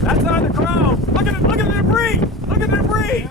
That's on the ground. Look at it, look at the debris. Look at the debris.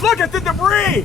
Look at the debris.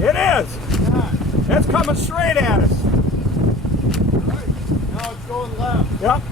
It is. It's coming straight at us. Now it's going left. Yep.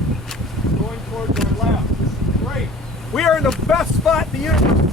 Going towards our left. This is great. We are in the best spot in the universe.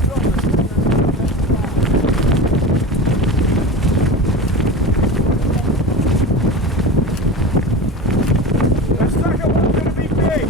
That second one's going to be big.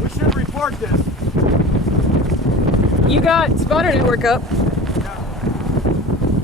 We should report this. You got spotter network up. Yeah.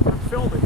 I'm filming.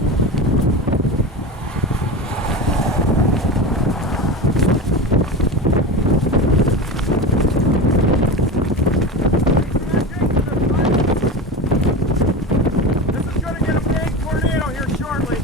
This is going to get a big tornado here shortly.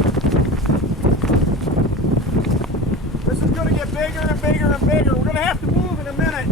This is going to get bigger and bigger and bigger. We're going to have to move in a minute.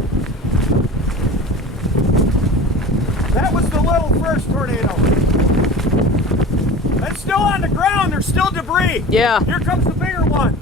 That was the little first tornado. It's still on the ground. There's still debris. Yeah. Here comes the bigger one.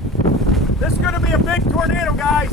This is going to be a big tornado, guys.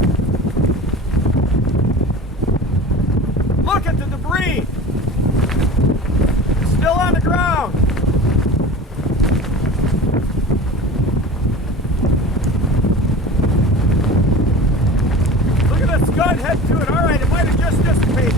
Look at the debris. It's still on the ground. Look at that scud head to it. All right, it might have just dissipated.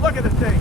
Look at the thing.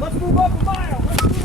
Let's move up a mile. Let's move